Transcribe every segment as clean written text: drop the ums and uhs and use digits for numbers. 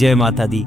जय माता दी।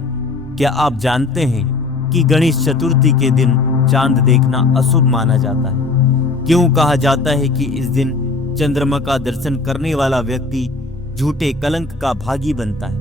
क्या आप जानते हैं कि गणेश चतुर्थी के दिन चांद देखना अशुभ माना जाता है? क्यों कहा जाता है कि इस दिन चंद्रमा का दर्शन करने वाला व्यक्ति झूठे कलंक का भागी बनता है?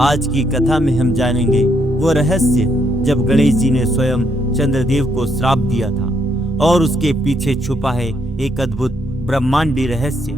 आज की कथा में हम जानेंगे वो रहस्य जब गणेश जी ने स्वयं चंद्रदेव को श्राप दिया था और उसके पीछे छुपा है एक अद्भुत ब्रह्मांडी रहस्य।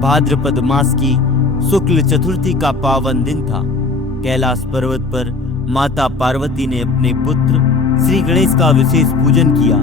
भाद्रपद मास की शुक्ल चतुर्थी का पावन दिन था। कैलाश पर्वत पर माता पार्वती ने अपने पुत्र श्री गणेश का विशेष पूजन किया।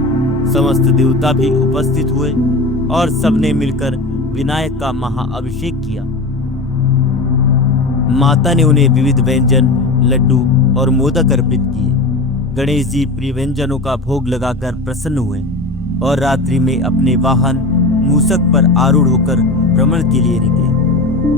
समस्त देवता भी उपस्थित हुए और सबने मिलकर विनायक का महाअभिषेक किया। माता ने उन्हें विविध व्यंजन, लड्डू और मोदक अर्पित किए। गणेश जी प्रिय व्यंजनों का भोग लगाकर प्रसन्न हुए और रात्रि में अपने वाहन मूषक पर आरूढ़ होकर भ्रमण के लिए निकले।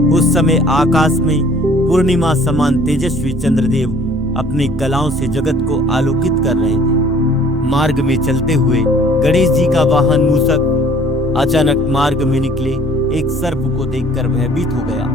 उस समय आकाश में पूर्णिमा समान तेजस्वी चंद्रदेव अपनी कलाओं से जगत को आलोकित कर रहे थे। मार्ग में चलते हुए गणेश जी का वाहन मूषक अचानक मार्ग में निकले एक सर्प को देखकर भयभीत हो गया।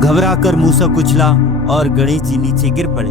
घबराकर मूषक उछला और गणेश जी नीचे गिर पड़े।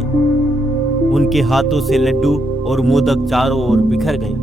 उनके हाथों से लड्डू और मोदक चारों ओर बिखर गए।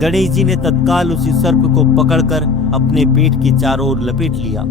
गणेश जी ने तत्काल उसी सर्प को पकड़कर अपने पेट के चारों ओर लपेट लिया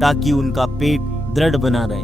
ताकि उनका पेट दृढ़ बना रहे,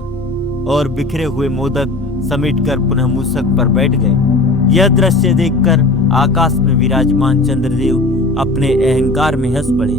और बिखरे हुए मोदक समेटकर पुनः मूषक पर बैठ गए। यह दृश्य देखकर आकाश में विराजमान चंद्रदेव अपने अहंकार में हंस पड़े।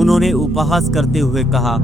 उन्होंने उपहास करते हुए कहा,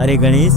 अरे गणेश,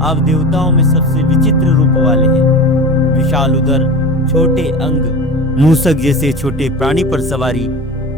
आप देवताओं में सबसे विचित्र रूप वाले हैं। विशाल उदर, छोटे अंग, मूषक जैसे छोटे प्राणी पर सवारी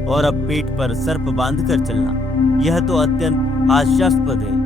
और अब पेट पर सर्प बांधकर चलना, यह तो अत्यंत हास्यास्पद है।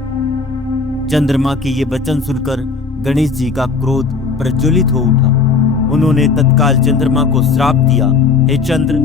चंद्रमा के ये वचन सुनकर गणेश जी का क्रोध प्रज्वलित हो उठा। उन्होंने तत्काल चंद्रमा को श्राप दिया, हे चंद्र,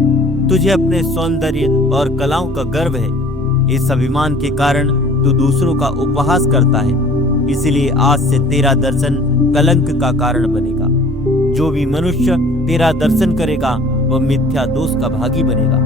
तुझे अपने सौंदर्य और कलाओं का गर्व है। इस अभिमान के कारण तू दूसरों का उपहास करता है, इसलिए आज से तेरा दर्शन कलंक का कारण बनेगा। जो भी मनुष्य तेरा दर्शन करेगा वह मिथ्या दोष का भागी बनेगा।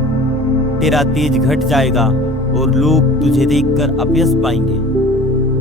तेरा तेज घट जाएगा और लोग तुझे देखकर अपयश पाएंगे।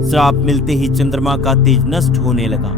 श्राप मिलते ही चंद्रमा का तेज नष्ट होने लगा।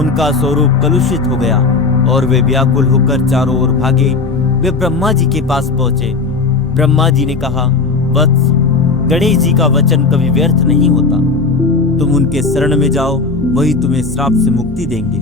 उनका स्वरूप कलुषित हो गया और वे व्याकुल होकर चारों ओर भागे। वे ब्रह्मा जी के पास पहुंचे। ब्रह्मा जी ने कहा, वत्स, गणेश जी का वचन कभी व्यर्थ नहीं होता। तुम उनके शरण में जाओ, वही तुम्हें श्राप से मुक्ति देंगे।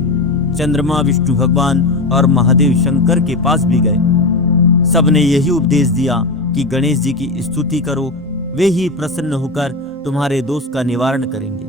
चंद्रमा विष्णु भगवान और महादेव शंकर के पास भी गए। सबने यही उपदेश दिया कि गणेश जी की स्तुति करो, वे ही प्रसन्न होकर तुम्हारे दोष का निवारण करेंगे।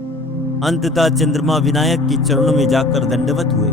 अंततः चंद्रमा विनायक के चरणों में जाकर दंडवत हुए।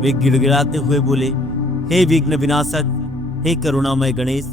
वे गिड़गिड़ाते हुए बोले, हे विघ्न विनाशक, हे करुणामय गणेश,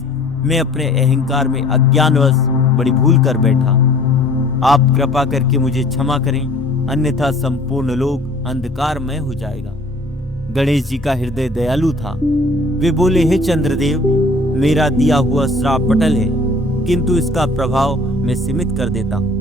मैं अपने अहंकार में अज्ञानवश बड़ी भूल कर बैठा। आप कृपा करके मुझे क्षमा करें, अन्यथा संपूर्ण लोक अंधकारमय हो जाएगा। गणेश जी का हृदय दयालु था। वे बोले, हे चंद्रदेव, मेरा दिया हुआ श्राप पटल है, किंतु इसका प्रभाव मैं सीमित कर देता हूँ।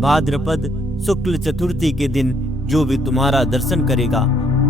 भाद्रपद शुक्ल चतुर्थी के दिन जो भी तुम्हारा दर्शन करेगा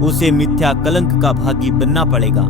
उसे मिथ्या कलंक का भागी बनना पड़ेगा,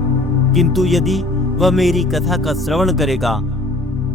किंतु यदि वह मेरी कथा का श्रवण करेगा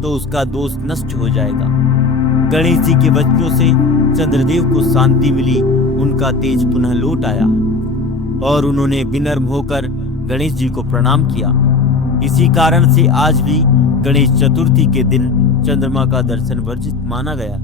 तो उसका दोष नष्ट हो जाएगा। गणेश जी के वचनों से चंद्रदेव को शांति मिली। उनका तेज पुनः लौट आया और उन्होंने विनम्र होकर गणेश जी को प्रणाम किया। इसी कारण से आज भी गणेश चतुर्थी के दिन चंद्रमा का दर्शन वर्जित माना गया।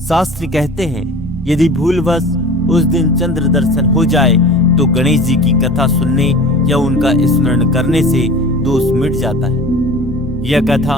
शास्त्र कहते हैं, यदि भूलवश उस दिन चंद्र दर्शन हो जाए तो गणेश जी की कथा सुनने या उनका स्मरण करने से दोष मिट जाता है। यह कथा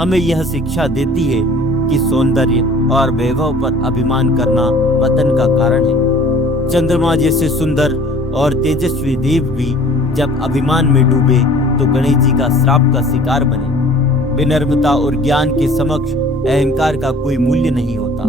हमें यह शिक्षा देती है कि सौंदर्य और वैभव पर अभिमान करना पतन का कारण है। चंद्रमा जैसे सुंदर और तेजस्वी देव भी जब अभिमान में डूबे तो गणेश जी का श्राप का शिकार बने। विनम्रता और ज्ञान के समक्ष अहंकार का कोई मूल्य नहीं होता,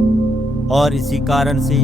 और इसी कारण से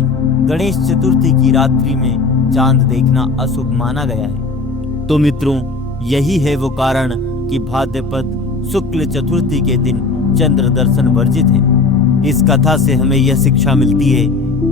गणेश चतुर्थी की रात्रि में चांद देखना अशुभ माना गया है। तो मित्रों, यही है वो कारण कि भाद्रपद शुक्ल चतुर्थी के दिन चंद्र दर्शन वर्जित है। इस कथा से हमें यह शिक्षा मिलती है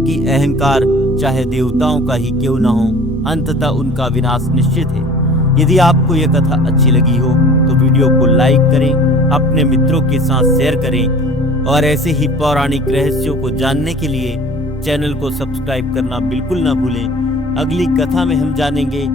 कि अहंकार चाहे देवताओं का ही क्यों न हो, अंततः उनका विनाश निश्चित है। यदि आपको यह कथा अच्छी लगी हो तो वीडियो को लाइक करें, अपने मित्रों के साथ शेयर करें और ऐसे ही पौराणिक रहस्यों को जानने के लिए चैनल को सब्सक्राइब करना बिल्कुल ना भूलें। अगली कथा में हम जानेंगे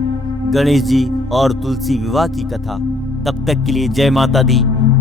गणेश जी और तुलसी विवाह की कथा। तब तक के लिए जय माता दी,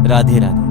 राधे राधे।